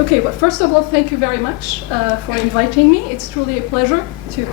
Okay, well, first of all, thank you very much for inviting me. It's truly a pleasure to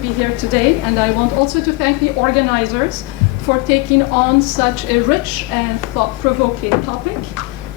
be here today, and I want also to thank the organizers for taking on such a rich and thought-provoking topic,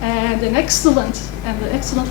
and an excellent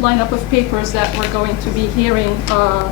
lineup of papers that we're going to be hearing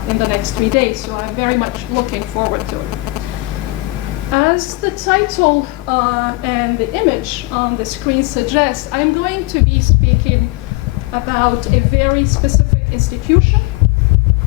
in the next 3 days. So I'm very much looking forward to it. As the title and the image on the screen suggests, I'm going to be speaking about a very specific institution.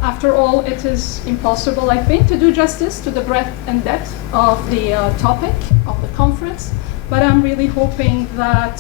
After all, it is impossible, I think, to do justice to the breadth and depth of the topic of the conference, but I'm really hoping that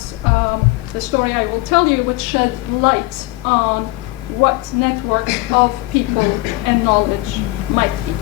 the story I will tell you would shed light on what networks of people and knowledge might be.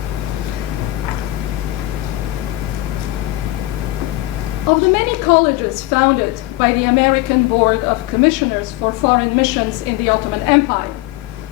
Of the many colleges founded by the American Board of Commissioners for Foreign Missions in the Ottoman Empire,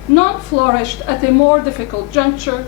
none flourished at a more difficult juncture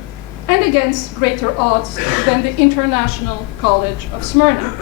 and against greater odds than the International College of Smyrna.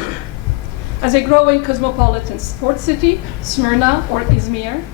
As a growing cosmopolitan port city, Smyrna, or Izmir,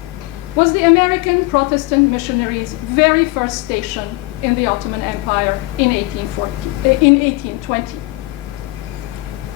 was the American Protestant missionaries' very first station in the Ottoman Empire in 1820.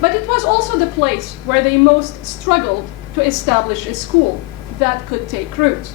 But it was also the place where they most struggled to establish a school that could take root.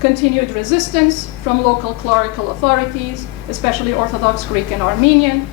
Continued resistance from local clerical authorities, especially Orthodox Greek and Armenian,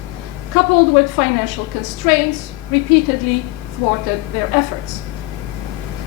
coupled with financial constraints, repeatedly thwarted their efforts.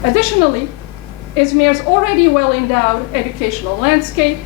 Additionally, Izmir's already well-endowed educational landscape,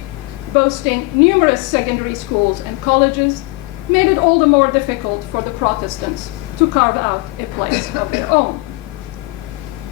boasting numerous secondary schools and colleges, made it all the more difficult for the Protestants to carve out a place of their own.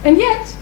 And yet,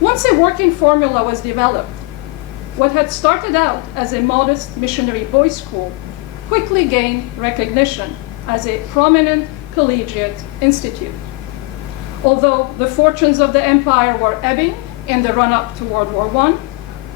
once a working formula was developed, what had started out as a modest missionary boys' school quickly gained recognition as a prominent collegiate institute. Although the fortunes of the empire were ebbing in the run-up to World War I,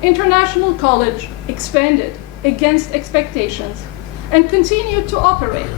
International College expanded against expectations and continued to operate,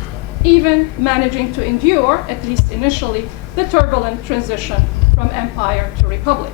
even managing to endure, at least initially, the turbulent transition from empire to republic.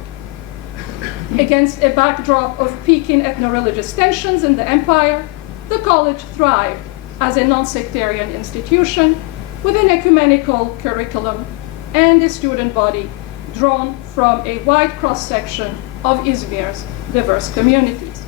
Against a backdrop of peaking ethno-religious tensions in the empire, the college thrived as a non-sectarian institution with an ecumenical curriculum and a student body drawn from a wide cross-section of Izmir's diverse communities.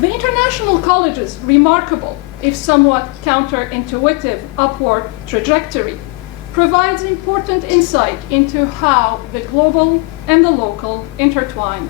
The International College's remarkable, if somewhat counterintuitive, upward trajectory provides important insight into how the global and the local intertwine,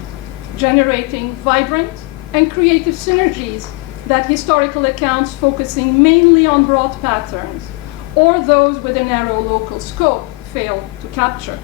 generating vibrant and creative synergies that historical accounts focusing mainly on broad patterns or those with a narrow local scope fail to capture.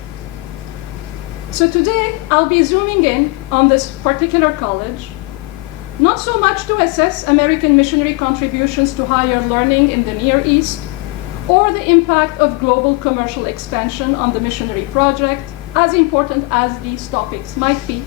So today, I'll be zooming in on this particular college, not so much to assess American missionary contributions to higher learning in the Near East, or the impact of global commercial expansion on the missionary project, as important as these topics might be,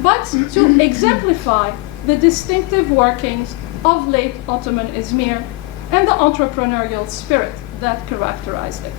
but to exemplify the distinctive workings of late Ottoman Izmir and the entrepreneurial spirit that characterized it.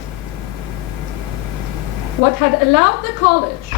What had allowed the college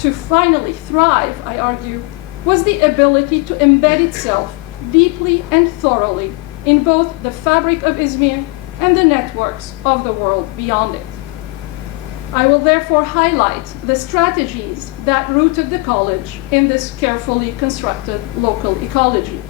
to finally thrive, I argue, was the ability to embed itself deeply and thoroughly in both the fabric of Izmir and the networks of the world beyond it. I will therefore highlight the strategies that rooted the college in this carefully constructed local ecology,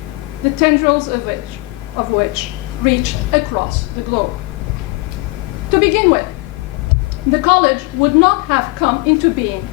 the tendrils of which reached across the globe. To begin with, the college would not have come into being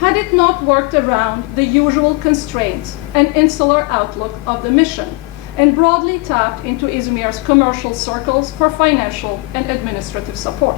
had it not worked around the usual constraints and insular outlook of the mission, and broadly tapped into Izmir's commercial circles for financial and administrative support.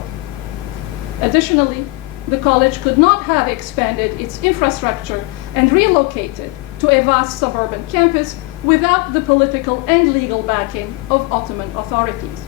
Additionally, the college could not have expanded its infrastructure and relocated to a vast suburban campus without the political and legal backing of Ottoman authorities.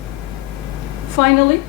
Finally,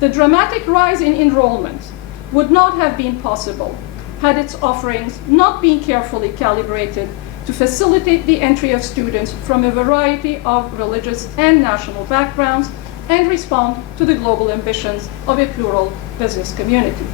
the dramatic rise in enrollment would not have been possible had its offerings not been carefully calibrated to facilitate the entry of students from a variety of religious and national backgrounds and respond to the global ambitions of a plural business community.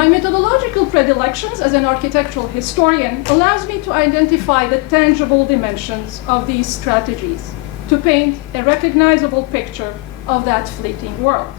My methodological predilections as an architectural historian allows me to identify the tangible dimensions of these strategies to paint a recognizable picture of that fleeting world.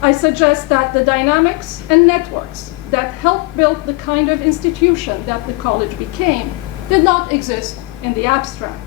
I suggest that the dynamics and networks that helped build the kind of institution that the college became did not exist in the abstract.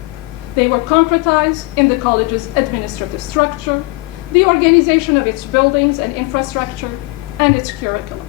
They were concretized in the college's administrative structure, the organization of its buildings and infrastructure, and its curriculum.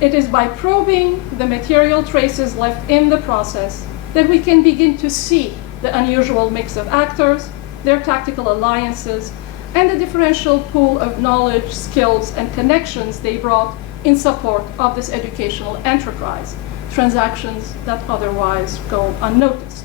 It is by probing the material traces left in the process that we can begin to see the unusual mix of actors, their tactical alliances, and the differential pool of knowledge, skills, and connections they brought in support of this educational enterprise, transactions that otherwise go unnoticed.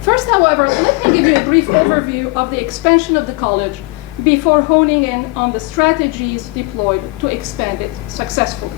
First, however, let me give you a brief overview of the expansion of the college before honing in on the strategies deployed to expand it successfully.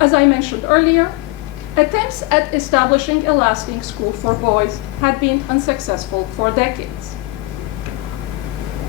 As I mentioned earlier, attempts at establishing a lasting school for boys had been unsuccessful for decades.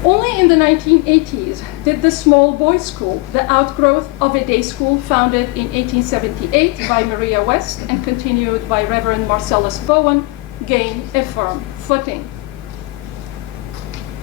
Only in the 1980s did the small boys' school, the outgrowth of a day school founded in 1878 by Maria West and continued by Reverend Marcellus Bowen, gain a firm footing.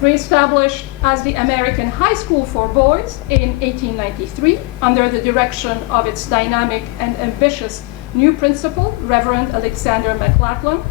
Re-established as the American High School for Boys in 1893 under the direction of its dynamic and ambitious new principal, Reverend Alexander McLachlan,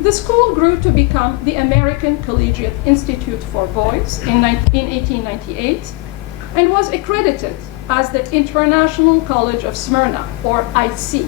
the school grew to become the American Collegiate Institute for Boys in 1898 and was accredited as the International College of Smyrna, or IC,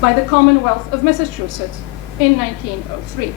by the Commonwealth of Massachusetts in 1903.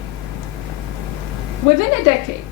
Within a decade,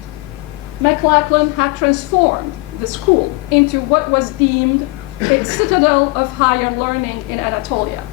McLachlan had transformed the school into what was deemed a citadel of higher learning in Anatolia,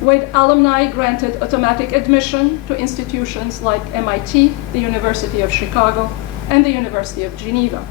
with alumni granted automatic admission to institutions like MIT, the University of Chicago, and the University of Geneva.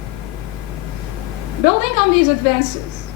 Building on these advances,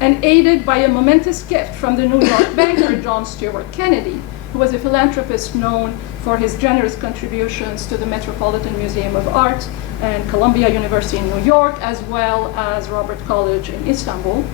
and aided by a momentous gift from the New York banker John Stewart Kennedy, who was a philanthropist known for his generous contributions to the Metropolitan Museum of Art and Columbia University in New York, as well as Robert College in Istanbul,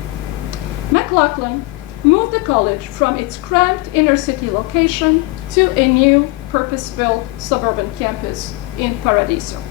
McLachlan moved the college from its cramped inner city location to a new purpose-built suburban campus in Paradiso.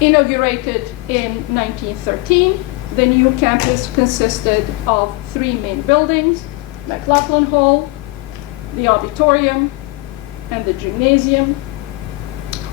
Inaugurated in 1913, the new campus consisted of three main buildings: McLachlan Hall, the auditorium, and the gymnasium,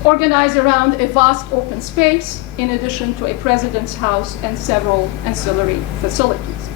organized around a vast open space, in addition to a president's house and several ancillary facilities.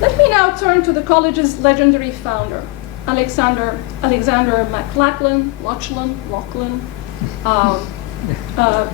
Let me now turn to the college's legendary founder, Alexander McLachlan, Lachlan,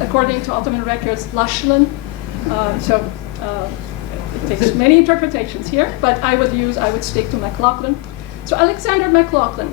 according to Ottoman records, Lachlan. It takes many interpretations here, but I would stick to McLachlan. So Alexander McLachlan,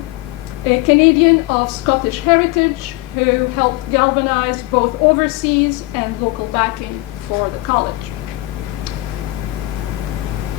a Canadian of Scottish heritage who helped galvanize both overseas and local backing for the college.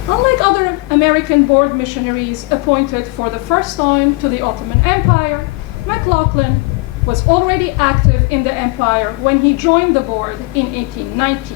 Unlike other American board missionaries appointed for the first time to the Ottoman Empire, McLachlan was already active in the empire when he joined the board in 1890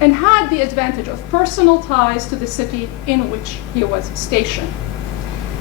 and had the advantage of personal ties to the city in which he was stationed.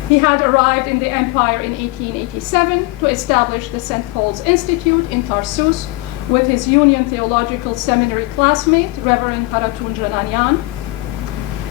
He had arrived in the empire in 1887 to establish the St. Paul's Institute in Tarsus with his Union Theological Seminary classmate, Reverend Haratun Jananyan.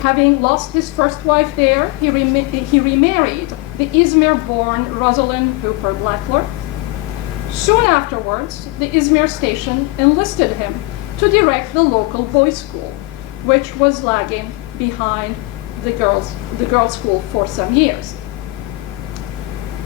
Having lost his first wife there, he remarried the Izmir-born Rosalind Hooper Blackler. Soon afterwards, the Izmir station enlisted him to direct the local boys' school, which was lagging behind the girls' school for some years.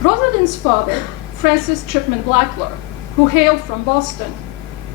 Rosalind's father, Francis Chipman Blackler, who hailed from Boston,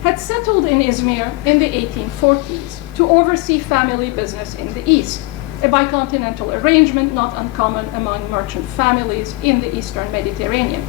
had settled in Izmir in the 1840s to oversee family business in the East, a bicontinental arrangement not uncommon among merchant families in the Eastern Mediterranean.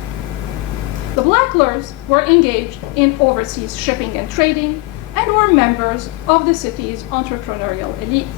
The Blacklers were engaged in overseas shipping and trading and were members of the city's entrepreneurial elite.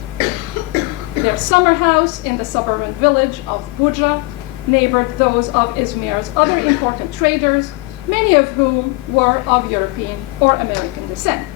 Their summer house in the suburban village of Buja neighbored those of Izmir's other important traders, many of whom were of European or American descent.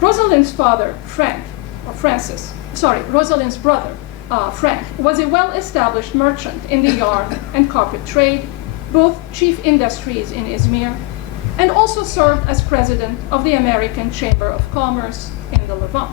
Rosalind's father, Rosalind's brother, Frank, was a well-established merchant in the yarn and carpet trade, both chief industries in Izmir, and also served as president of the American Chamber of Commerce in the Levant.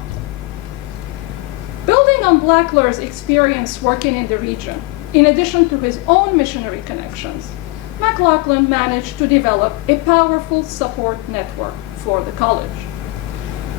Building on Blackler's experience working in the region, in addition to his own missionary connections, McLaughlin managed to develop a powerful support network for the college.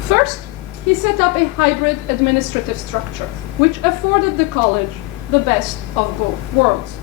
First, he set up a hybrid administrative structure, which afforded the college the best of both worlds.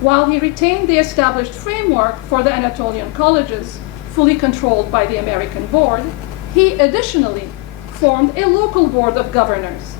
While he retained the established framework for the Anatolian colleges, fully controlled by the American board, he additionally formed a local board of governors,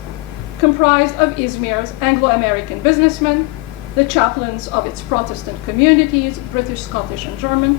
comprised of Izmir's Anglo-American businessmen, the chaplains of its Protestant communities, British, Scottish, and German,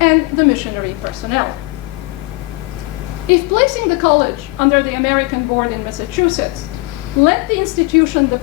and the missionary personnel. If placing the college under the American board in Massachusetts lent the institution the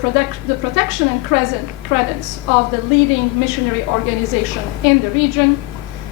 protection and credence of the leading missionary organization in the region,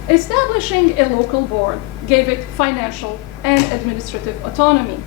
establishing a local board gave it financial and administrative autonomy,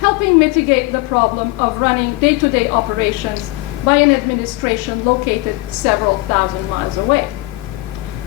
helping mitigate the problem of running day-to-day operations by an administration located several thousand miles away.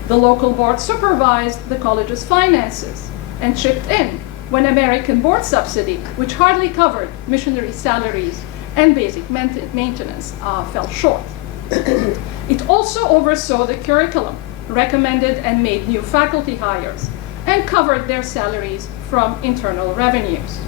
The local board supervised the college's finances and chipped in when American board subsidy, which hardly covered missionary salaries and basic maintenance, fell short. It also oversaw the curriculum, recommended and made new faculty hires, and covered their salaries from internal revenues.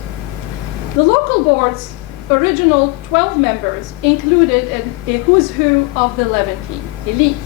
The local board's original 12 members included a who's who of the Levantine elite.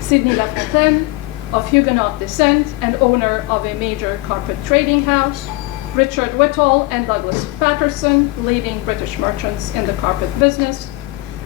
Sidney Lafontaine, of Huguenot descent and owner of a major carpet trading house, Richard Whittall and Douglas Patterson, leading British merchants in the carpet business,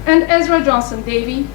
and Ezra Johnson Davy,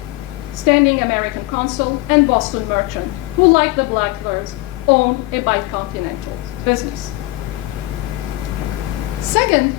standing American consul and Boston merchant, who, like the Blacklers, owned a bicontinental business. Second,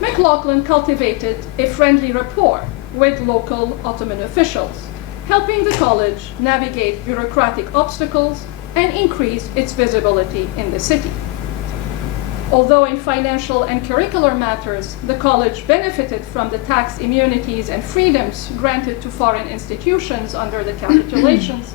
McLaughlin cultivated a friendly rapport with local Ottoman officials, helping the college navigate bureaucratic obstacles and increase its visibility in the city. Although in financial and curricular matters, the college benefited from the tax immunities and freedoms granted to foreign institutions under the capitulations,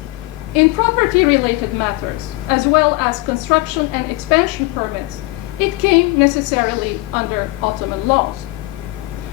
in property-related matters, as well as construction and expansion permits, it came necessarily under Ottoman laws.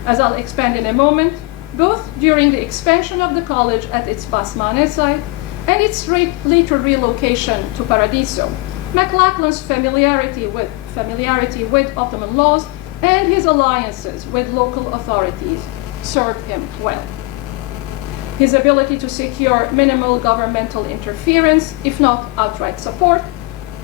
As I'll expand in a moment, both during the expansion of the college at its Basmane site and its later relocation to Paradiso, McLaughlin's familiarity with Ottoman laws and his alliances with local authorities served him well. His ability to secure minimal governmental interference, if not outright support,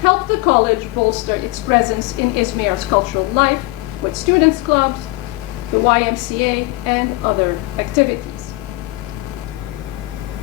helped the college bolster its presence in Izmir's cultural life with students' clubs, the YMCA, and other activities.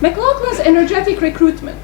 McLaughlin's energetic recruitment,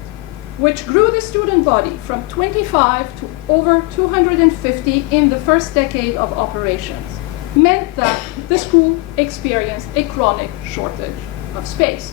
which grew the student body from 25 to over 250 in the first decade of operations, meant that the school experienced a chronic shortage of space.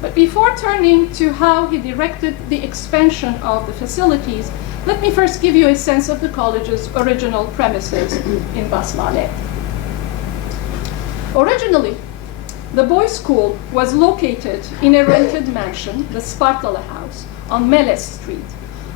But before turning to how he directed the expansion of the facilities, let me first give you a sense of the college's original premises in Basmane. Originally, the boys' school was located in a rented mansion, the Spartala House, on Meles Street,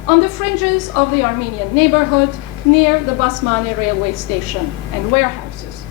on the fringes of the Armenian neighborhood near the Basmane railway station and warehouses.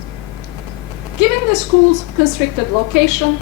Given the school's constricted location,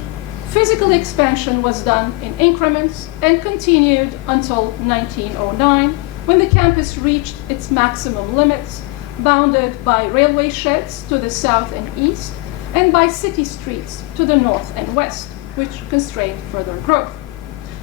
physical expansion was done in increments and continued until 1909, when the campus reached its maximum limits, bounded by railway sheds to the south and east, and by city streets to the north and west, which constrained further growth.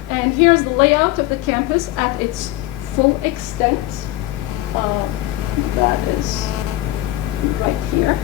And here's the layout of the campus at its full extent. That is right here.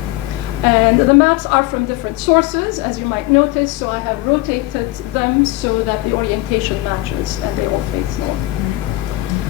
And the maps are from different sources, as you might notice, so I have rotated them so that the orientation matches and they all face north.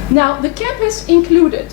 Now, the campus included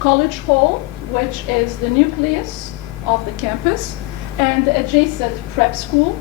College Hall, which is the nucleus of the campus, and the adjacent prep school,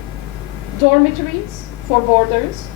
dormitories for boarders,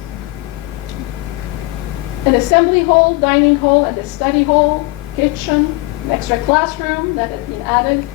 an assembly hall, dining hall, and a study hall, kitchen, an extra classroom that had been added,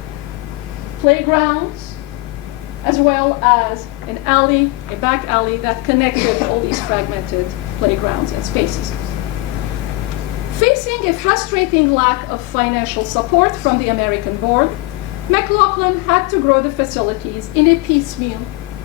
playgrounds, as well as an alley, a back alley that connected all these fragmented playgrounds and spaces. Facing a frustrating lack of financial support from the American board, McLaughlin had to grow the facilities in a piecemeal,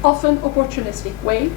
often opportunistic way,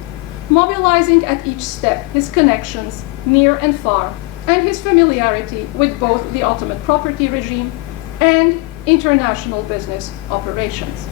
mobilizing at each step his connections near and far and his familiarity with both the Ottoman property regime and international business operations.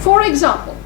For example,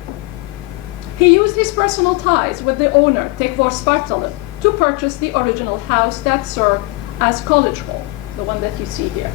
he used his personal ties with the owner, Tekvor Spartalı, to purchase the original house that served as College Hall, the one that you see here.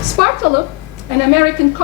Spartalı, an Armenian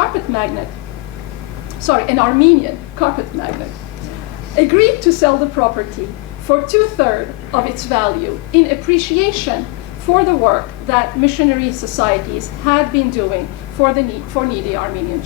carpet magnate, agreed to sell the property for 2/3 of its value in appreciation for the work that missionary societies had been doing for needy Armenian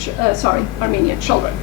children.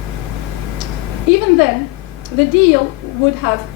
Even then, the deal would have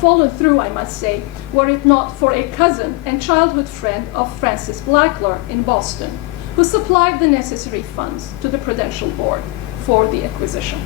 fallen through, I must say, were it not for a cousin and childhood friend of Francis Blackler in Boston, who supplied the necessary funds to the Prudential Board for the acquisition.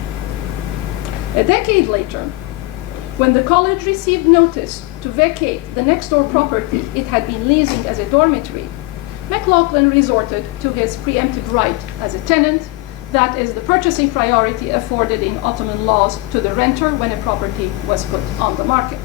A decade later, when the college received notice to vacate the next-door property it had been leasing as a dormitory, McLaughlin resorted to his preemptive right as a tenant, that is, the purchasing priority afforded in Ottoman laws to the renter when a property was put on the market.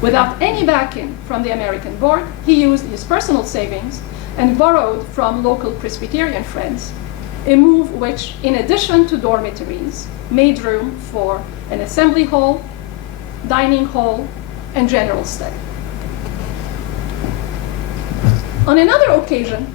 Without any backing from the American board, he used his personal savings and borrowed from local Presbyterian friends, a move which, in addition to dormitories, made room for an assembly hall, dining hall, and general study. On another occasion,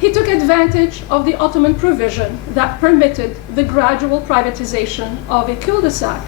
he took advantage of the Ottoman provision that permitted the gradual privatization of a cul-de-sac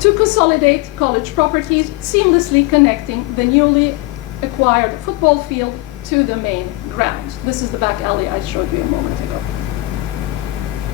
to consolidate college properties, seamlessly connecting the newly acquired football field to the main grounds. This is the back alley I showed you a moment ago.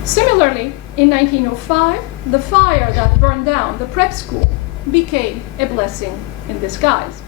Similarly, in 1905, the fire that burned down the prep school became a blessing in disguise.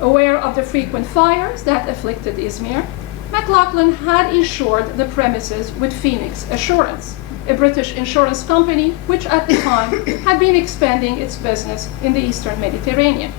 Aware of the frequent fires that afflicted Izmir, McLaughlin had insured the premises with Phoenix Assurance, a British insurance company which at the time had been expanding its business in the Eastern Mediterranean,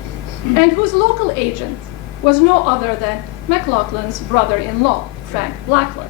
and whose local agent was no other than McLaughlin's brother-in-law, Frank Blackler.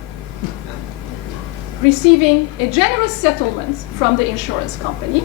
Receiving a generous settlement from the insurance company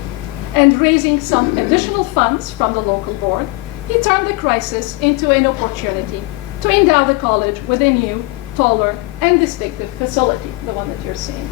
and raising some additional funds from the local board, he turned the crisis into an opportunity to endow the college with a new, taller, and distinctive facility, the one that you're seeing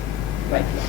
right here.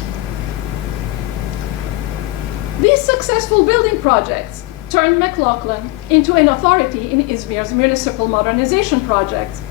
These successful building projects turned McLaughlin into an authority in Izmir's municipal modernization projects,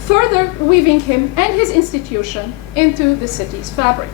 further weaving him and his institution into the city's fabric.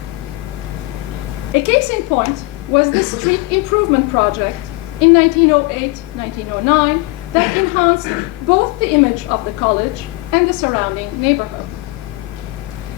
A case in point was the street improvement project in 1908-1909 that enhanced both the image of the college and the surrounding neighborhood.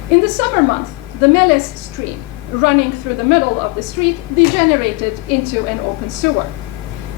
In the summer month, the Meles stream running through the middle of the street degenerated into an open sewer.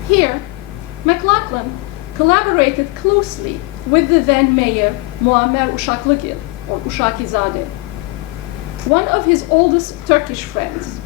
Here, McLaughlin collaborated closely with the then mayor Muammer Uşaklıgil, or Uşakizade, one of his oldest Turkish friends,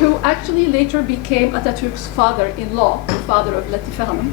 who actually later became Atatürk's father-in-law, the father of Latife Hanım,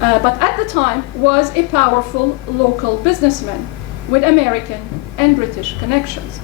but at the time was a powerful local businessman with American and British connections.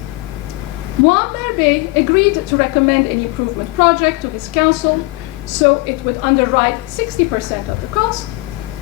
Muammer Bey agreed to recommend an improvement project to his council, so it would underwrite 60% of the cost.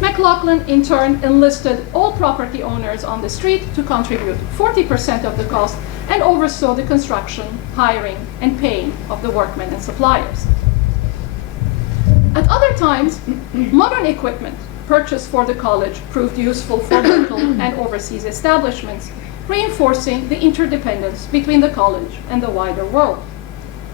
McLaughlin, in turn, enlisted all property owners on the street to contribute 40% of the cost and oversaw the construction, hiring, and paying of the workmen and suppliers. At other times, modern equipment purchased for the college proved useful for local and overseas establishments, reinforcing the interdependence between the college and the wider world.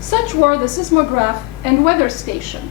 Such were the seismograph and weather station,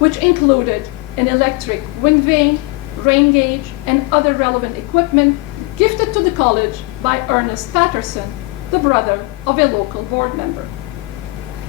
which included an electric wind vane, rain gauge, and other relevant equipment gifted to the college by Ernest Patterson, the brother of a local board member.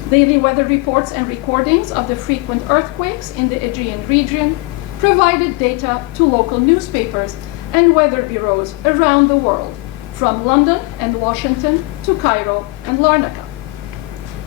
Daily weather reports and recordings of the frequent earthquakes in the Aegean region provided data to local newspapers and weather bureaus around the world, from London and Washington to Cairo and Larnaca.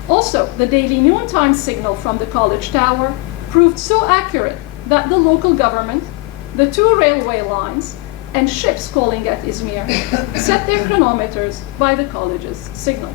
Also, the daily noontime signal from the college tower proved so accurate that the local government, the 2 railway lines, and ships calling at Izmir set their chronometers by the college's signal.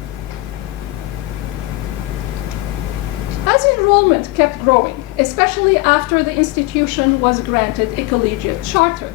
As enrollment kept growing, especially after the institution was granted a collegiate charter,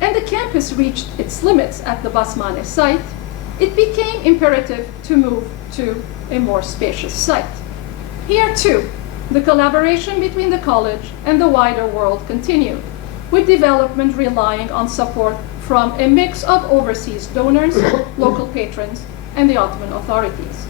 and the campus reached its limits at the Basmane site, it became imperative to move to a more spacious site. Here too, the collaboration between the college and the wider world continued, with development relying on support from a mix of overseas donors, local patrons, and the Ottoman authorities.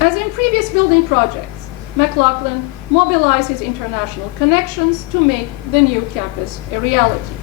As in previous building projects, McLaughlin mobilized his international connections to make the new campus a reality.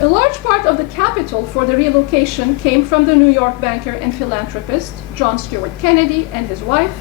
A large part of the capital for the relocation came from the New York banker and philanthropist John Stuart Kennedy and his wife,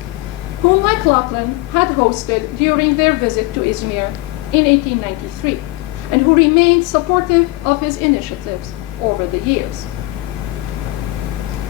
whom McLaughlin had hosted during their visit to Izmir in 1893, and who remained supportive of his initiatives over the years.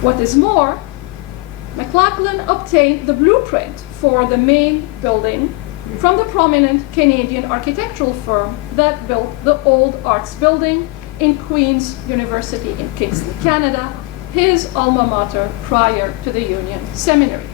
What is more, McLaughlin obtained the blueprint for the main building from the prominent Canadian architectural firm that built the Old Arts Building in Queen's University in Kingston, Canada, his alma mater prior to the Union Seminary.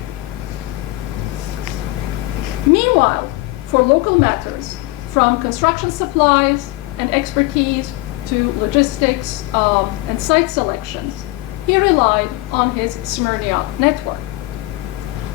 Meanwhile, for local matters, from construction supplies and expertise to logistics and site selections, he relied on his Smyrna network.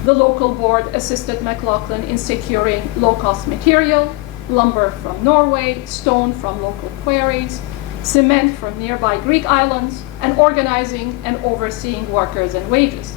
The local board assisted McLaughlin in securing low-cost material, lumber from Norway, stone from local quarries, cement from nearby Greek islands, and organizing and overseeing workers and wages.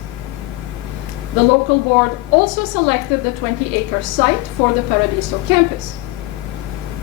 The local board also selected the 20-acre site for the Paradiso campus.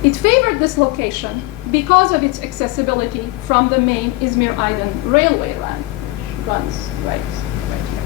It favored this location because of its accessibility from the main Izmir-Aydın railway line, which runs right here.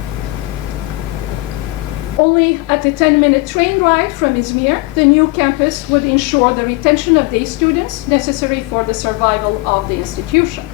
Only at a 10-minute train ride from Izmir, the new campus would ensure the retention of day students necessary for the survival of the institution.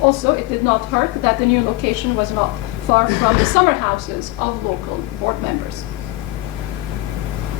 Also, it did not hurt that the new location was not far from the summer houses of local board members.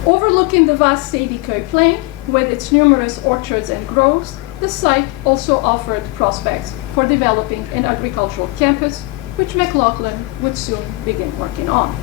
Overlooking the vast Seydiköy plain, with its numerous orchards and groves, the site also offered prospects for developing an agricultural campus, which McLaughlin would soon begin working on.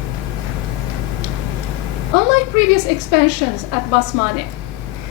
Unlike previous expansions at Basmane,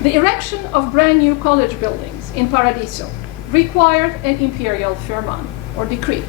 the erection of brand new college buildings in Paradiso required an imperial firman, or decree,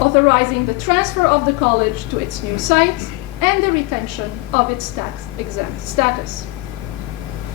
authorizing the transfer of the college to its new sites and the retention of its tax-exempt status.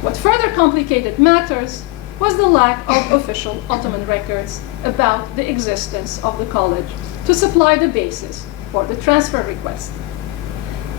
What further complicated matters was the lack of official Ottoman records about the existence of the college to supply the basis for the transfer request,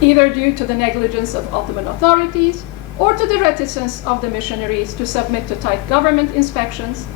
either due to the negligence of Ottoman authorities or to the reticence of the missionaries to submit to tight government inspections.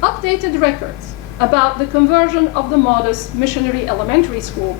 Updated records about the conversion of the modest missionary elementary school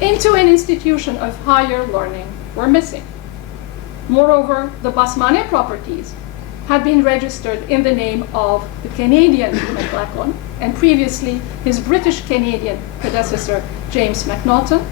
into an institution of higher learning were missing. Moreover, the Basmane properties had been registered in the name of the Canadian McLaughlin and previously his British-Canadian predecessor, James McNaughton,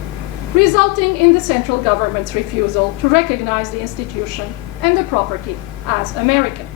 resulting in the central government's refusal to recognize the institution and the property as American.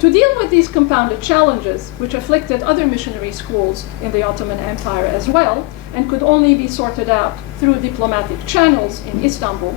To deal with these compounded challenges, which afflicted other missionary schools in the Ottoman Empire as well, and could only be sorted out through diplomatic channels in Istanbul,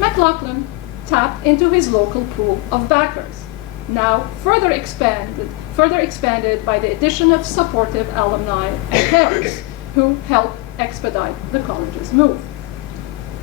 McLaughlin tapped into his local pool of backers, now further expanded by the addition of supportive alumni and parents who helped expedite the college's move.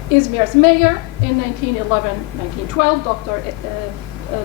Izmir's mayor in 1911-1912,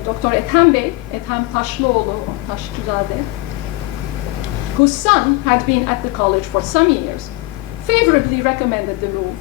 Dr. Ethem Bey, Ethem Taşlıoğlu or Taşçızade, whose son had been at the college for some years, favorably recommended the move,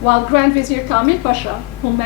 while Grand Vizier Kamil Pasha, whom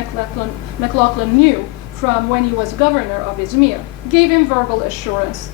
McLaughlin knew from when he was governor of Izmir, gave him verbal assurance,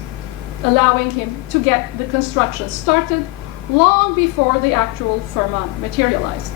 allowing him to get the construction started long before the actual firman materialized.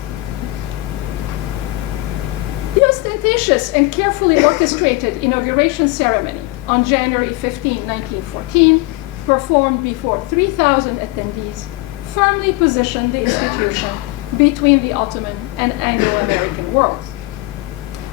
The ostentatious and carefully orchestrated inauguration ceremony on January 15, 1914, performed before 3,000 attendees, firmly positioned the institution between the Ottoman and Anglo-American worlds.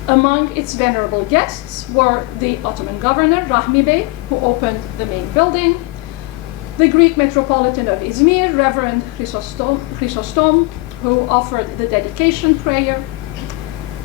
Among its venerable guests were the Ottoman governor, Rahmi Bey, who opened the main building, the Greek Metropolitan of Izmir, Reverend Chrysostom, who offered the dedication prayer,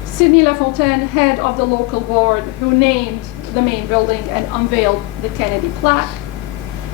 Sidney Lafontaine, head of the local board, who named the main building and unveiled the Kennedy plaque,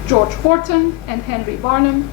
George Horton and Henry Barnum,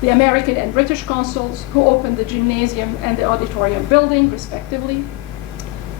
the American and British consuls, who opened the gymnasium and the auditorium building, respectively,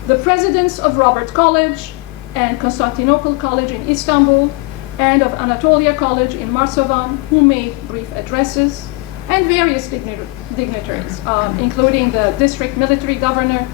the presidents of Robert College and Constantinople College in Istanbul, and of Anatolia College in Marsovan, who made brief addresses, and various dignitaries, including the district military governor,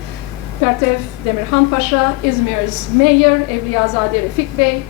Pertev Demirhan Pasha, Izmir's mayor, Evliyazade Refik Bey,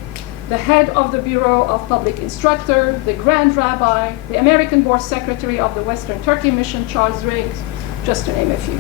the head of the Bureau of Public Instructor, the Grand Rabbi, the American Board Secretary of the Western Turkey Mission, Charles Riggs, just to name a few.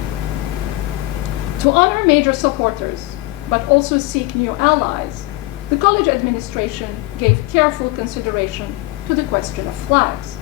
To honor major supporters, but also seek new allies, the college administration gave careful consideration to the question of flags.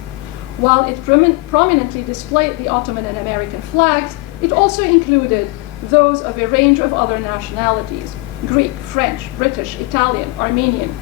While it prominently displayed the Ottoman and American flags, it also included those of a range of other nationalities, Greek, French, British, Italian, Armenian,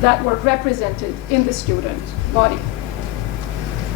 that were represented in the student body.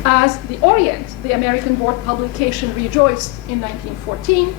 As the Orient, the American Board publication, rejoiced in 1914,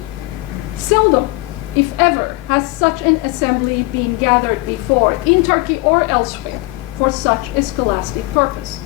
seldom, if ever, has such an assembly been gathered before in Turkey or elsewhere for such a scholastic purpose.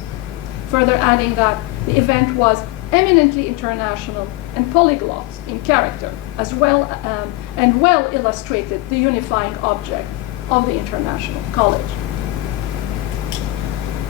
Further adding that the event was eminently international and polyglot in character, as well and well illustrated the unifying object of the International College.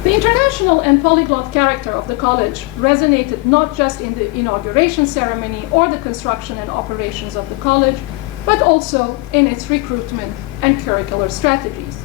The international and polyglot character of the college resonated not just in the inauguration ceremony or the construction and operations of the college, but also in its recruitment and curricular strategies.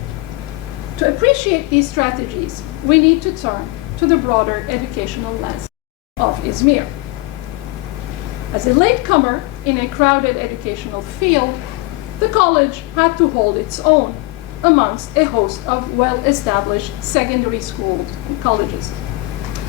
To appreciate these strategies, we need to turn to the broader educational landscape of Izmir. As a latecomer in a crowded educational field, the college had to hold its own amongst a host of well-established secondary schools and colleges.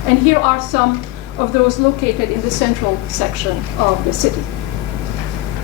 And here are some of those located in the central section of the city.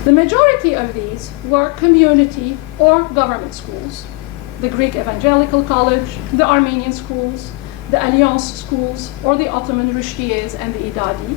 The majority of these were community or government schools, the Greek Evangelical College, the Armenian schools, the Alliance schools, or the Ottoman Rushdiyes and the Idadi.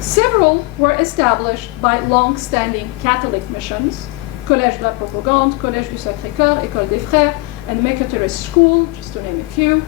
Several were established by long-standing Catholic missions, Collège de la Propagande, Collège du Sacré-Cœur, École des Frères, and Methodist School, just to name a few.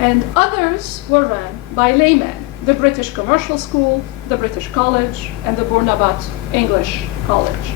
And others were run by laymen, the British Commercial School, the British College, and the Burnabat English College.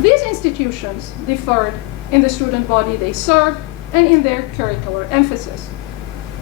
These institutions differed in the student body they served and in their curricular emphasis.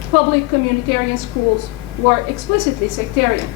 Public communitarian schools were explicitly sectarian.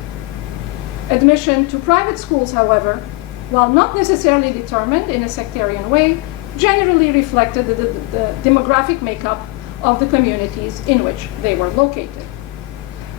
Admission to private schools, however, while not necessarily determined in a sectarian way, generally reflected the demographic makeup of the communities in which they were located.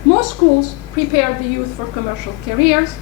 Most schools prepared the youth for commercial careers,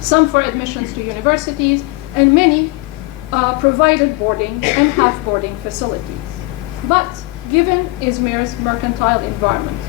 some for admissions to universities, and many provided boarding and half-boarding facilities. But given Izmir's mercantile environment,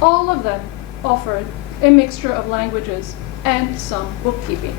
all of them offered a mixture of languages and some bookkeeping.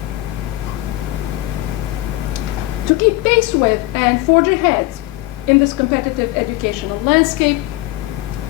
To keep pace with and forge ahead in this competitive educational landscape,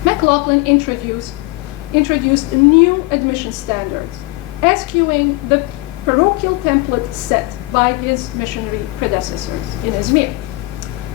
McLaughlin introduced new admission standards, eschewing the parochial template set by his missionary predecessors in Izmir.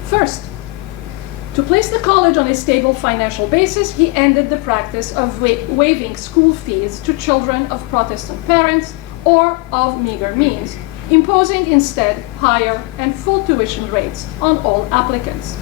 First, to place the college on a stable financial basis, he ended the practice of waiving school fees to children of Protestant parents or of meager means, imposing instead higher and full tuition rates on all applicants.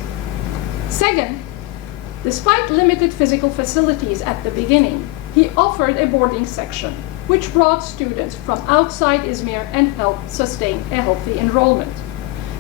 Second, despite limited physical facilities at the beginning, he offered a boarding section, which brought students from outside Izmir and helped sustain a healthy enrollment.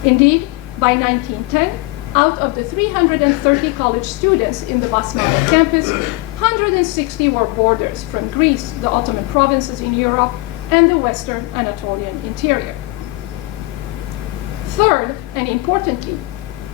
Indeed, by 1910, out of the 330 college students in the Basmala campus, 160 were boarders from Greece, the Ottoman provinces in Europe, and the Western Anatolian interior. Third, and importantly,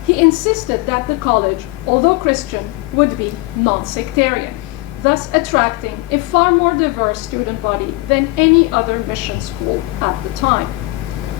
he insisted that the college, although Christian, would be non-sectarian, thus attracting a far more diverse student body than any other mission school at the time.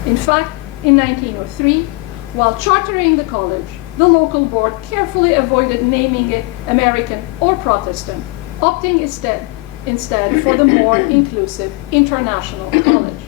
In fact, in 1903, while chartering the college, the local board carefully avoided naming it American or Protestant, opting instead for the more inclusive international college.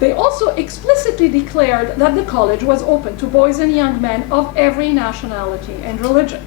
They also explicitly declared that the college was open to boys and young men of every nationality and religion.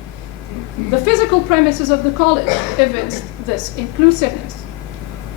The physical premises of the college evinced this inclusiveness.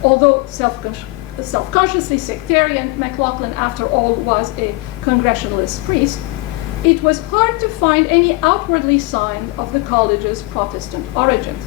Although self-consciously sectarian, McLaughlin, after all, was a Congregationalist priest, it was hard to find any outwardly sign of the college's Protestant origins.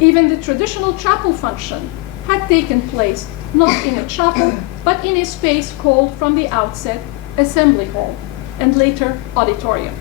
Even the traditional chapel function had taken place not in a chapel, but in a space called from the outset Assembly Hall, and later Auditorium.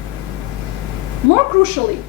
More crucially,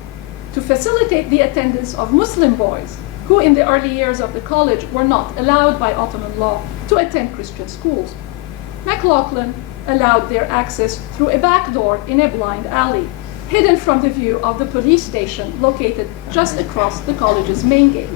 to facilitate the attendance of Muslim boys, who in the early years of the college were not allowed by Ottoman law to attend Christian schools, McLaughlin allowed their access through a back door in a blind alley, hidden from the view of the police station located just across the college's main gate.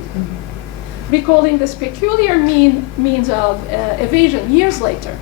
Recalling this peculiar means of evasion years later,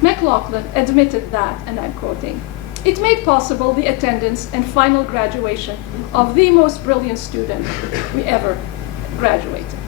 McLaughlin admitted that, and I'm quoting, "It made possible the attendance and final graduation of the most brilliant student we ever graduated."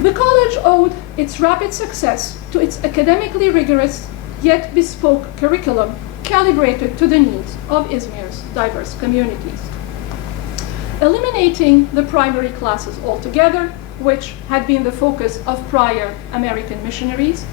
The college owed its rapid success to its academically rigorous yet bespoke curriculum calibrated to the needs of Izmir's diverse communities. Eliminating the primary classes altogether, which had been the focus of prior American missionaries,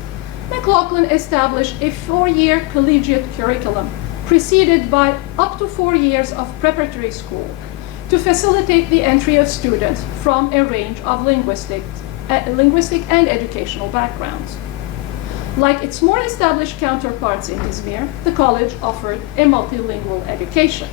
McLaughlin established a 4-year collegiate curriculum preceded by up to 4 years of preparatory school to facilitate the entry of students from a range of linguistic and educational backgrounds. Like its more established counterparts in Izmir, the college offered a multilingual education.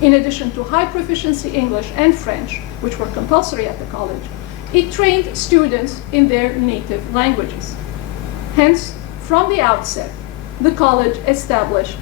In addition to high proficiency English and French, which were compulsory at the college, it trained students in their native languages. Hence, from the outset, the college established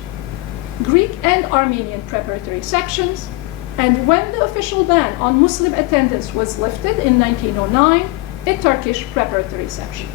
Greek and Armenian preparatory sections, and when the official ban on Muslim attendance was lifted in 1909, a Turkish preparatory section.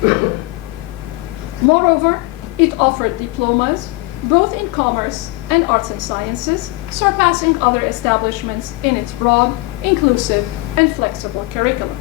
Moreover, it offered diplomas, both in commerce and arts and sciences, surpassing other establishments in its broad, inclusive, and flexible curriculum.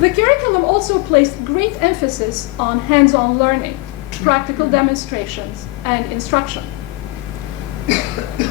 The curriculum also placed great emphasis on hands-on learning, practical demonstrations, and instruction.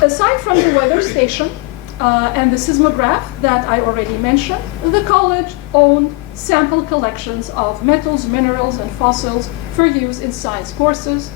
Aside from the weather station and the seismograph that I already mentioned, the college owned sample collections of metals, minerals, and fossils for use in science courses,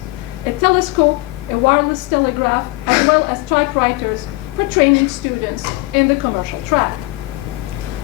a telescope, a wireless telegraph, as well as typewriters for training students in the commercial track.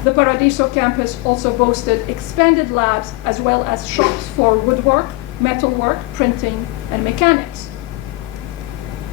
The Paradiso campus also boasted expanded labs as well as shops for woodwork, metalwork, printing, and mechanics.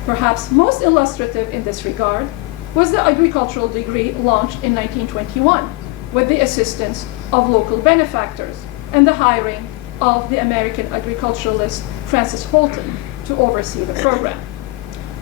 Perhaps most illustrative in this regard was the agricultural degree launched in 1921 with the assistance of local benefactors and the hiring of the American agriculturalist Francis Holton to oversee the program.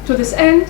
To this end,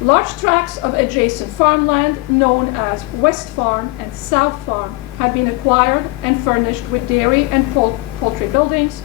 large tracts of adjacent farmland known as West Farm and South Farm had been acquired and furnished with dairy and poultry buildings,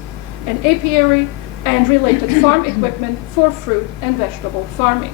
an apiary, and related farm equipment for fruit and vegetable farming.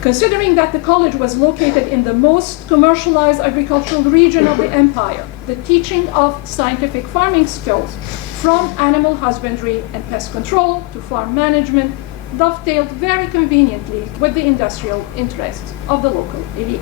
Considering that the college was located in the most commercialized agricultural region of the empire, the teaching of scientific farming skills, from animal husbandry and pest control to farm management, dovetailed very conveniently with the industrial interests of the local elite.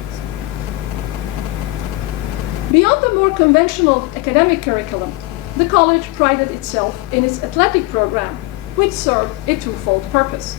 Beyond the more conventional academic curriculum, the college prided itself in its athletic program, which served a twofold purpose.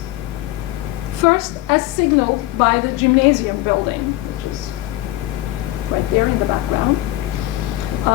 First, as signaled by the gymnasium building, which is right there in the background,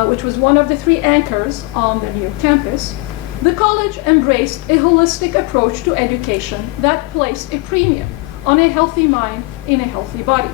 which was one of the 3 anchors on the new campus, the college embraced a holistic approach to education that placed a premium on a healthy mind in a healthy body.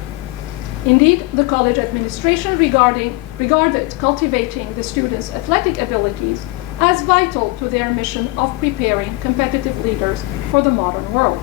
Indeed, the college administration regarded cultivating the students' athletic abilities as vital to their mission of preparing competitive leaders for the modern world.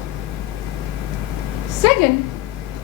Second,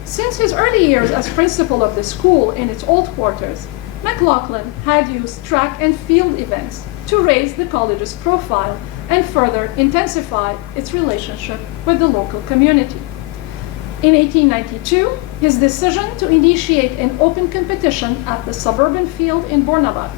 since his early years as principal of the school in its old quarters, McLaughlin had used track and field events to raise the college's profile and further intensify its relationship with the local community. In 1892, his decision to initiate an open competition at the suburban field in Bournemouth,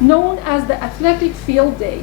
known as the Athletic Field Day,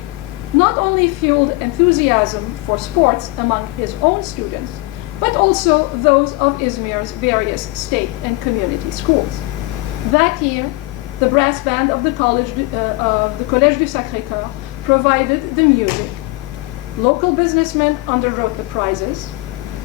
not only fueled enthusiasm for sports among his own students, but also those of Izmir's various state and community schools. That year, the brass band of the Collège du Sacré-Cœur provided the music. Local businessmen underwrote the prizes.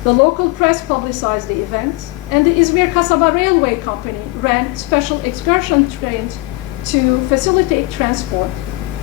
The local press publicized the events, and the Izmir Kasaba Railway Company ran special excursion trains to facilitate transport,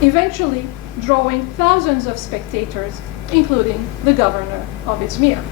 eventually drawing thousands of spectators, including the governor of Izmir.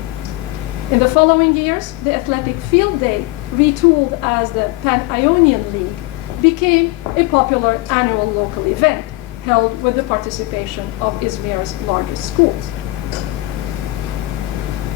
In the following years, the Athletic Field Day, retooled as the Pan-Ionian League, became a popular annual local event held with the participation of Izmir's largest schools.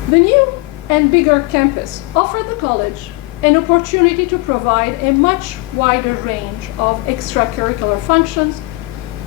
The new and bigger campus offered the college an opportunity to provide a much wider range of extracurricular functions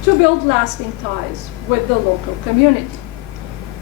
to build lasting ties with the local community.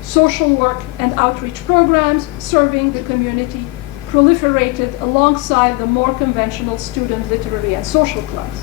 Social work and outreach programs serving the community proliferated alongside the more conventional student literary and social clubs.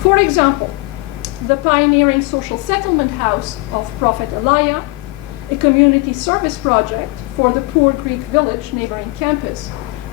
For example, the pioneering social settlement house of Prophet Elia, a community service project for the poor Greek village neighboring campus,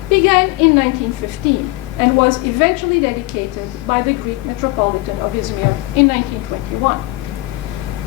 began in 1915 and was eventually dedicated by the Greek Metropolitan of Izmir in 1921.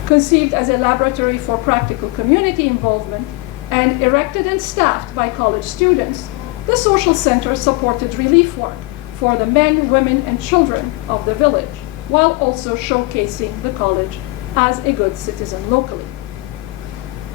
Conceived as a laboratory for practical community involvement and erected and staffed by college students, the social center supported relief work for the men, women, and children of the village, while also showcasing the college as a good citizen locally.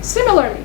Similarly,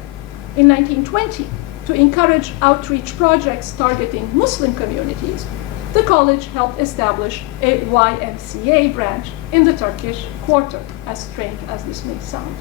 in 1920, to encourage outreach projects targeting Muslim communities, the college helped establish a YMCA branch in the Turkish quarter, as strange as this may sound.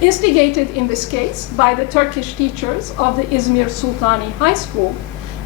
Instigated in this case by the Turkish teachers of the Izmir Sultani High School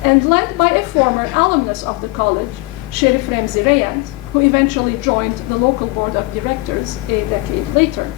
and led by a former alumnus of the college, Sherif Remzi Reyand, who eventually joined the local board of directors a decade later.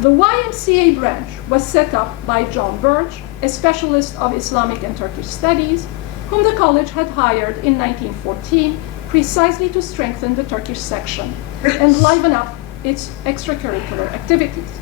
The YMCA branch was set up by John Burge, a specialist of Islamic and Turkish studies, whom the college had hired in 1914 precisely to strengthen the Turkish section and liven up its extracurricular activities.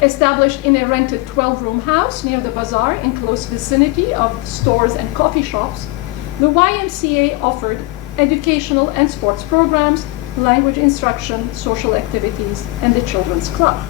Established in a rented 12-room house near the bazaar in close vicinity of stores and coffee shops, the YMCA offered educational and sports programs, language instruction, social activities, and the children's club.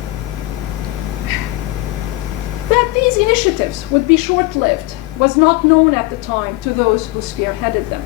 That these initiatives would be short-lived was not known at the time to those who spearheaded them,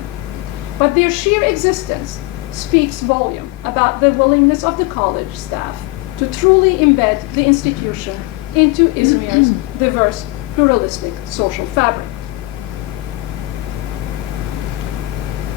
but their sheer existence speaks volume about the willingness of the college staff to truly embed the institution into Izmir's diverse, pluralistic social fabric.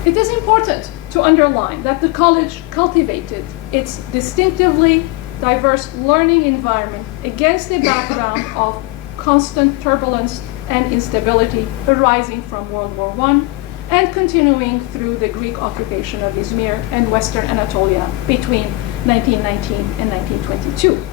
It is important to underline that the college cultivated its distinctively diverse learning environment against a background of constant turbulence and instability arising from World War I and continuing through the Greek occupation of Izmir and Western Anatolia between 1919 and 1922.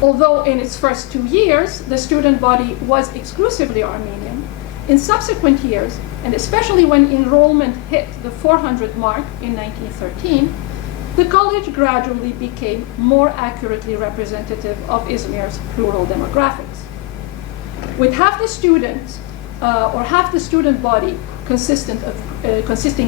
Although in its first 2 years, the student body was exclusively Armenian, in subsequent years, and especially when enrollment hit the 400 mark in 1913, the college gradually became more accurately representative of Izmir's plural demographics. With half the students, or half the student body consisting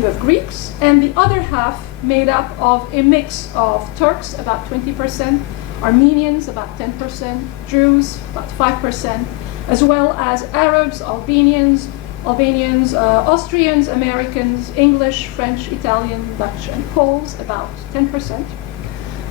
of Greeks, and the other half made up of a mix of Turks, about 20%, Armenians, about 10%, Jews, about 5%, as well as Arabs, Albanians, Austrians, Americans, English, French, Italian, Dutch, and Poles, about 10%.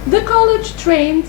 The college trained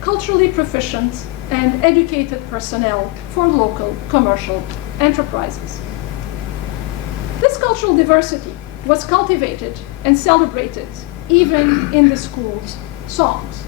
culturally proficient and educated personnel for local commercial enterprises. This cultural diversity was cultivated and celebrated even in the schools songs.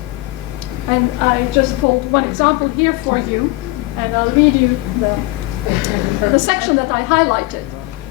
And I just pulled one example here for you, and I'll read you the section that I highlighted.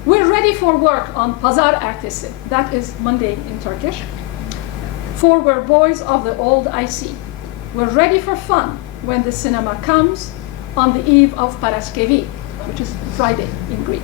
We're ready for work on Pazar Ertesi, that is Monday in Turkish. For we're boys of the old IC. We're ready for fun when the cinema comes on the eve of Paraskevi, which is Friday in Greek.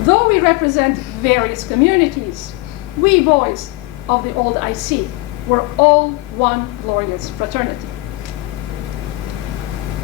Though we represent various communities, we boys of the old IC were all one glorious fraternity.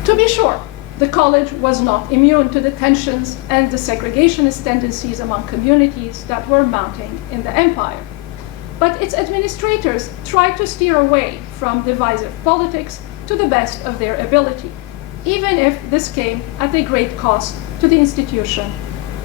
To be sure, the college was not immune to the tensions and the segregationist tendencies among communities that were mounting in the empire. But its administrators tried to steer away from divisive politics to the best of their ability, even if this came at a great cost to the institution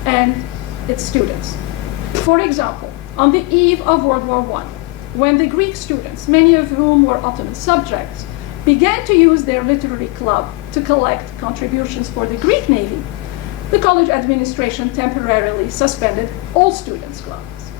and its students. For example, on the eve of World War I, when the Greek students, many of whom were Ottoman subjects, began to use their literary club to collect contributions for the Greek Navy, the college administration temporarily suspended all students' clubs.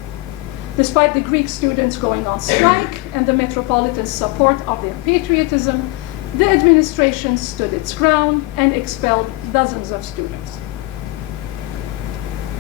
Despite the Greek students going on strike and the metropolitan support of their patriotism, the administration stood its ground and expelled dozens of students.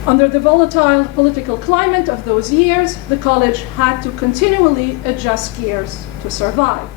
Under the volatile political climate of those years, the college had to continually adjust gears to survive.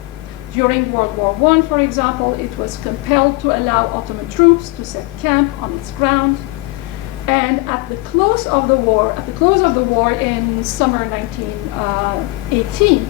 During World War I, for example, it was compelled to allow Ottoman troops to set camp on its ground. And at the close of the war in summer 1918,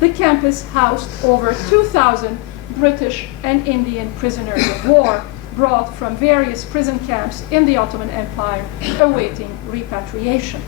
the campus housed over 2,000 British and Indian prisoners of war brought from various prison camps in the Ottoman Empire awaiting repatriation.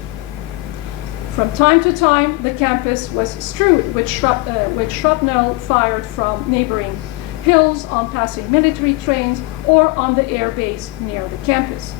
From time to time, the campus was strewed with shrapnel fired from neighboring hills on passing military trains or on the air base near the campus.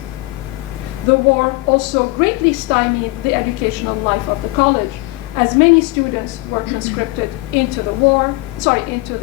The war also greatly stymied the educational life of the college, as many students were conscripted into the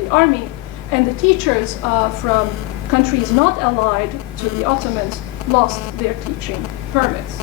army, and the teachers from countries not allied to the Ottomans lost their teaching permits.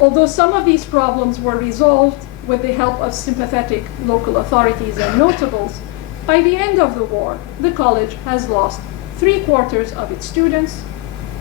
Although some of these problems were resolved with the help of sympathetic local authorities and notables, by the end of the war, the college has lost 3/4 of its students,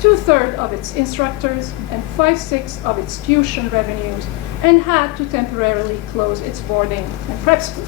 2/3 of its instructors, and 5/6 of its tuition revenues, and had to temporarily close its boarding and prep school.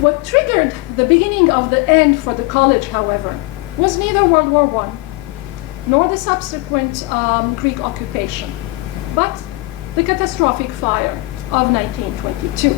What triggered the beginning of the end for the college, however, was neither World War I nor the subsequent Greek occupation, but the catastrophic fire of 1922.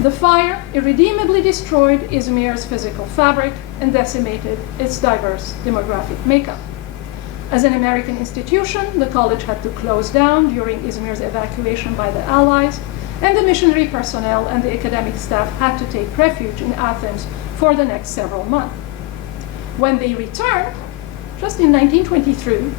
The fire irredeemably destroyed Izmir's physical fabric and decimated its diverse demographic makeup. As an American institution, the college had to close down during Izmir's evacuation by the Allies, and the missionary personnel and the academic staff had to take refuge in Athens for the next several months. When they returned, just in 1923,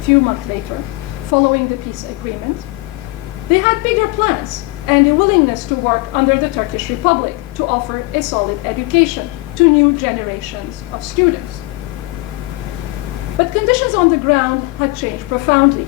a few months later, following the peace agreement, they had bigger plans and a willingness to work under the Turkish Republic to offer a solid education to new generations of students. But conditions on the ground had changed profoundly.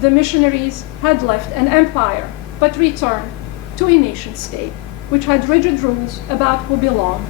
The missionaries had left an empire, but returned to a nation state which had rigid rules about who belonged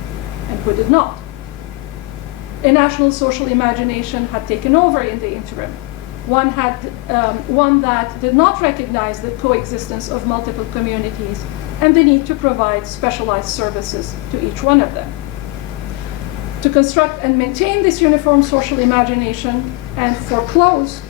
and who did not. A national social imagination had taken over in the interim, one that did not recognize the coexistence of multiple communities and the need to provide specialized services to each one of them. To construct and maintain this uniform social imagination and foreclose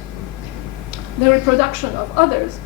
the reproduction of others,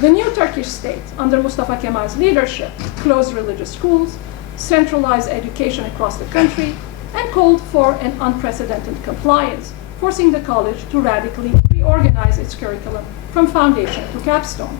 the new Turkish state, under Mustafa Kemal's leadership, closed religious schools, centralized education across the country, and called for an unprecedented compliance, forcing the college to radically reorganize its curriculum from foundation to capstone.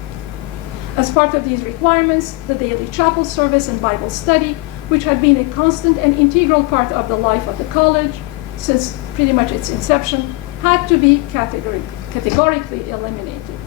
As part of these requirements, the daily chapel service and Bible study, which had been a constant and integral part of the life of the college since pretty much its inception, had to be categorically eliminated.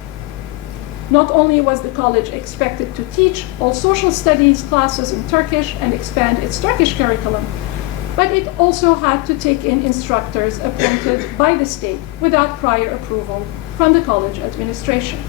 Not only was the college expected to teach all social studies classes in Turkish and expand its Turkish curriculum, but it also had to take in instructors appointed by the state without prior approval from the college administration.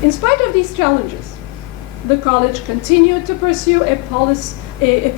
In spite of these challenges, the college continued to pursue a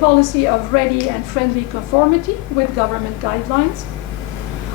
policy of ready and friendly conformity with government guidelines.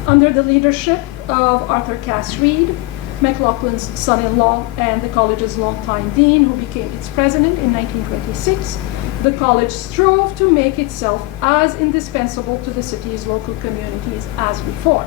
Under the leadership of Arthur Cass Reed, McLaughlin's son-in-law and the college's longtime dean, who became its president in 1926, the college strove to make itself as indispensable to the city's local communities as before.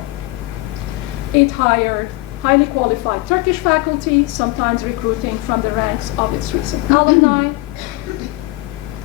It hired highly qualified Turkish faculty, sometimes recruiting from the ranks of its recent alumni.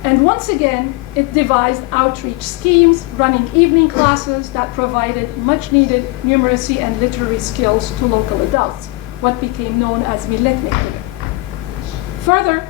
And once again, it devised outreach schemes, running evening classes that provided much needed numeracy and literary skills to local adults, what became known as milletnikiler. Further,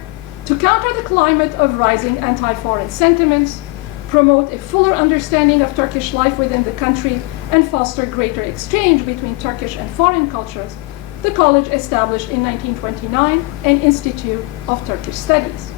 to counter the climate of rising anti-foreign sentiments, promote a fuller understanding of Turkish life within the country, and foster greater exchange between Turkish and foreign cultures, the college established in 1929 an Institute of Turkish Studies.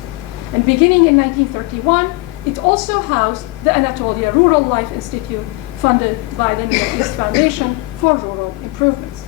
And beginning in 1931, it also housed the Anatolia Rural Life Institute, funded by the Near East Foundation for Rural Improvements.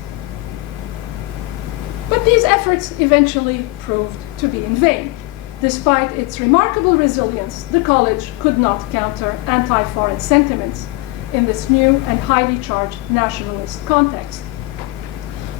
But these efforts eventually proved to be in vain. Despite its remarkable resilience, the college could not counter anti-foreign sentiments in this new and highly charged nationalist context.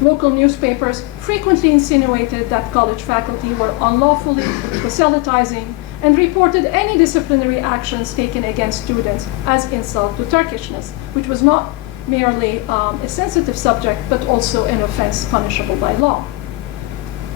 Local newspapers frequently insinuated that college faculty were unlawfully proselytizing and reported any disciplinary actions taken against students as insult to Turkishness, which was not merely a sensitive subject, but also an offense punishable by law.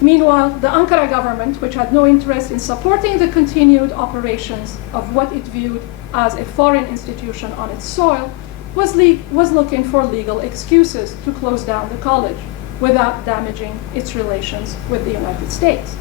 Meanwhile, the Ankara government, which had no interest in supporting the continued operations of what it viewed as a foreign institution on its soil, was looking for legal excuses to close down the college without damaging its relations with the United States.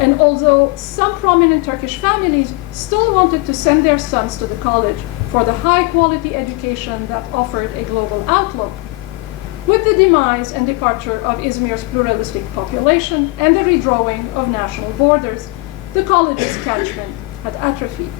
And although some prominent Turkish families still wanted to send their sons to the college for the high-quality education that offered a global outlook, with the demise and departure of Izmir's pluralistic population and the redrawing of national borders, the college's catchment had atrophied.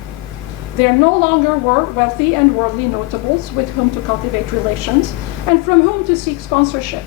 There no longer were wealthy and worldly notables with whom to cultivate relations and from whom to seek sponsorship.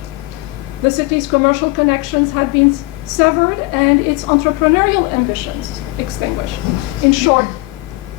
The city's commercial connections had been severed and its entrepreneurial ambitions extinguished. In short,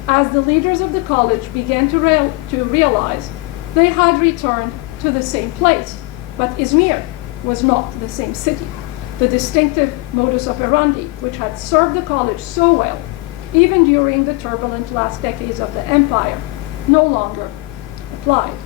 as the leaders of the college began to realize, they had returned to the same place, but Izmir was not the same city. The distinctive modus operandi, which had served the college so well, even during the turbulent last decades of the empire, no longer applied.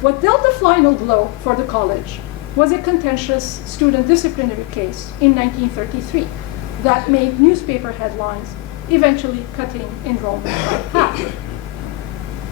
What dealt the final blow for the college was a contentious student disciplinary case in 1933 that made newspaper headlines, eventually cutting enrollment by half.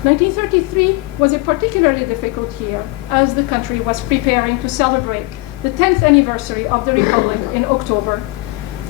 1933 was a particularly difficult year as the country was preparing to celebrate the 10th anniversary of the Republic in October,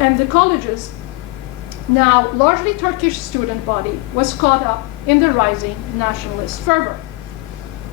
and the college's now largely Turkish student body was caught up in the rising nationalist fervor.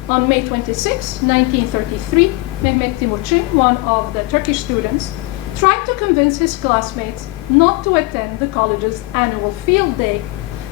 On May 26, 1933, Mehmet Timuçin, one of the Turkish students, tried to convince his classmates not to attend the college's annual field day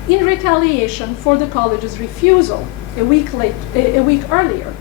in retaliation for the college's refusal a week earlier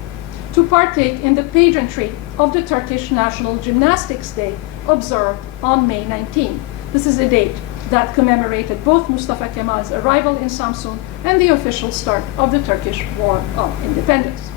to partake in the pageantry of the Turkish National Gymnastics Day observed on May 19. This is a date that commemorated both Mustafa Kemal's arrival in Samsun and the official start of the Turkish War of Independence.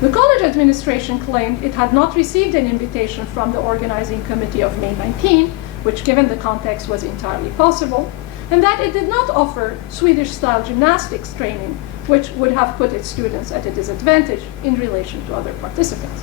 The college administration claimed it had not received an invitation from the organizing committee of May 19, which given the context was entirely possible, and that it did not offer Swedish-style gymnastics training, which would have put its students at a disadvantage in relation to other participants.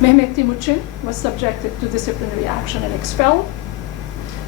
Mehmet Timuçin was subjected to disciplinary action and expelled.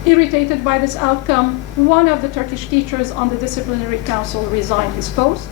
Irritated by this outcome, one of the Turkish teachers on the disciplinary council resigned his post,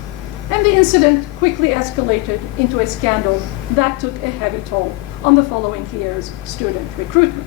and the incident quickly escalated into a scandal that took a heavy toll on the following year's student recruitment.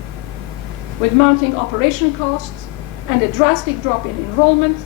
With mounting operation costs and a drastic drop in enrollment,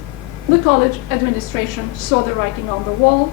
the college administration saw the writing on the wall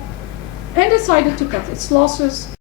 and decided to cut its losses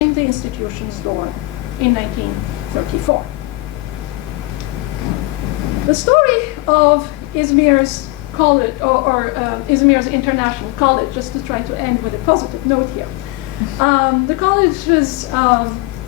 in the institution's door in 1934. The story of Izmir's college, Izmir's International College, just to try to end with a positive note here. The college's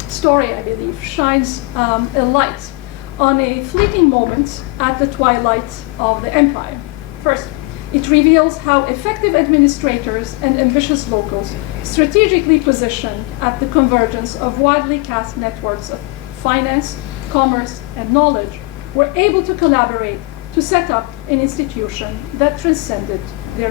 story, I believe, shines a light on a fleeting moment at the twilight of the empire. First, it reveals how effective administrators and ambitious locals, strategically positioned at the convergence of widely cast networks of finance, commerce, and knowledge, were able to collaborate to set up an institution that transcended their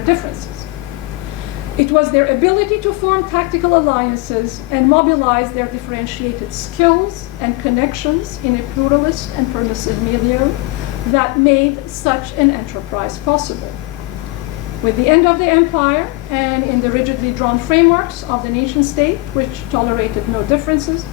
differences. It was their ability to form tactical alliances and mobilize their differentiated skills and connections in a pluralist and permissive milieu that made such an enterprise possible. With the end of the empire and in the rigidly drawn frameworks of the nation-state, which tolerated no differences,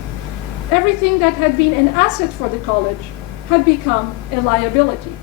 everything that had been an asset for the college had become a liability,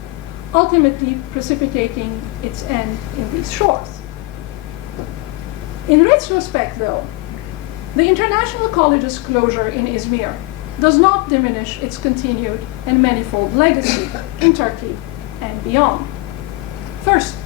ultimately precipitating its end in these shores. In retrospect, though, the International College's closure in Izmir does not diminish its continued and manifold legacy in Turkey and beyond. First,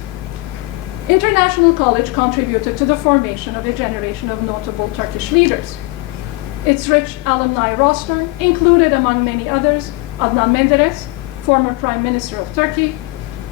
International College contributed to the formation of a generation of notable Turkish leaders. Its rich alumni roster included, among many others, Adnan Menderes, former Prime Minister of Turkey,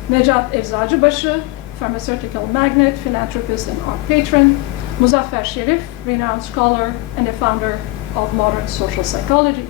Necat Eczacıbaşı, pharmaceutical magnate, philanthropist, and art patron, Muzaffer Sherif, renowned scholar and a founder of modern social psychology.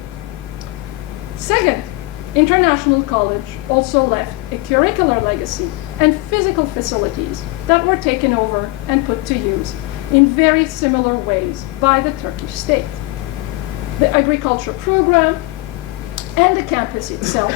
Second, International College also left a curricular legacy and physical facilities that were taken over and put to use in very similar ways by the Turkish state. The agriculture program and the campus itself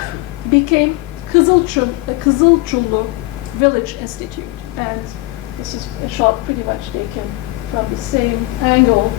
became Kızılçullu Village Institute. And this is a shot pretty much taken from the same angle,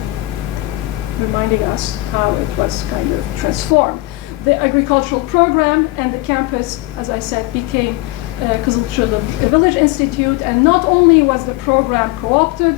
reminding us how it was kind of transformed. The agricultural program and the campus, as I said, became Kızılçullu Village Institute, and not only was the program co-opted,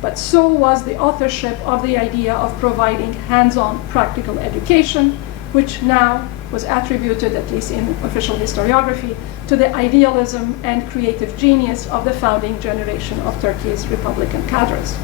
but so was the authorship of the idea of providing hands-on practical education, which now was attributed, at least in official historiography, to the idealism and creative genius of the founding generation of Turkey's Republican cadres.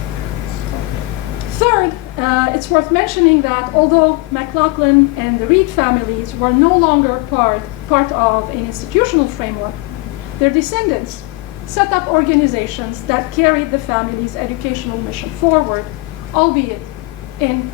Third, it's worth mentioning that although McLaughlin and the Reed families were no longer part of an institutional framework, their descendants set up organizations that carried the family's educational mission forward, albeit in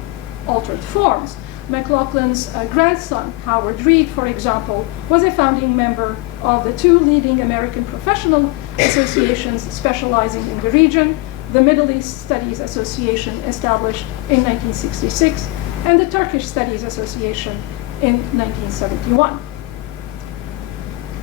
altered forms. McLaughlin's grandson, Howard Reed, for example, was a founding member of the two leading American professional associations specializing in the region, the Middle East Studies Association, established in 1966, and the Turkish Studies Association in 1971.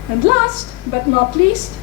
And last but not least,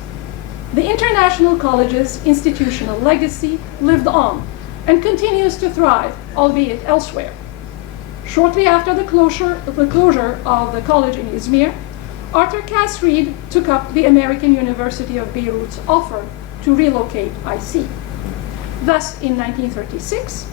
the International College's institutional legacy lived on and continues to thrive, albeit elsewhere. Shortly after the closure of the college in Izmir, Arthur Cass Reed took up the American University of Beirut's offer to relocate IC. Thus, in 1936,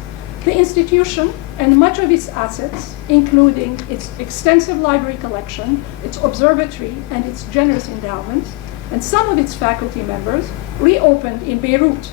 the institution and much of its assets, including its extensive library collection, its observatory, and its generous endowments, and some of its faculty members, reopened in Beirut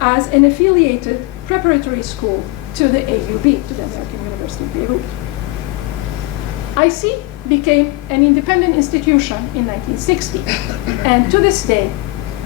as an affiliated preparatory school to the AUB, to the American University of Beirut. IC became an independent institution in 1960, and to this day,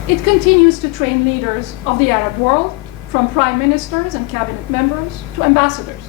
it continues to train leaders of the Arab world, from prime ministers and cabinet members to ambassadors.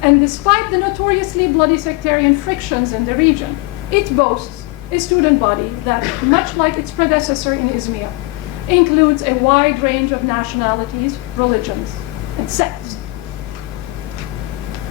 And despite the notoriously bloody sectarian frictions in the region, it boasts a student body that, much like its predecessor in Izmir, includes a wide range of nationalities, religions, and sects.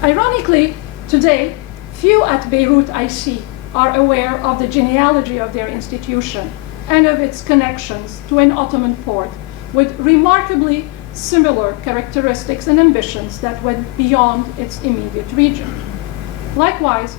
Ironically, today, few at Beirut IC are aware of the genealogy of their institution and of its connections to an Ottoman port with remarkably similar characteristics and ambitions that went beyond its immediate region. Likewise,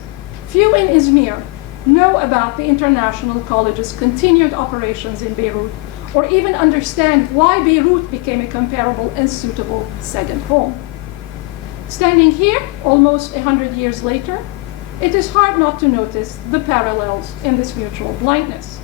few in Izmir know about the International College's continued operations in Beirut, or even understand why Beirut became a comparable and suitable second home. Standing here, almost 100 years later, it is hard not to notice the parallels in this mutual blindness.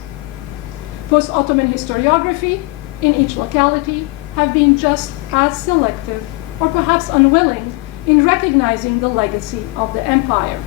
Post-Ottoman historiography in each locality have been just as selective, or perhaps unwilling, in recognizing the legacy of the empire,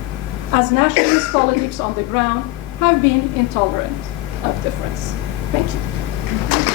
as nationalist politics on the ground have been intolerant of difference. Thank you.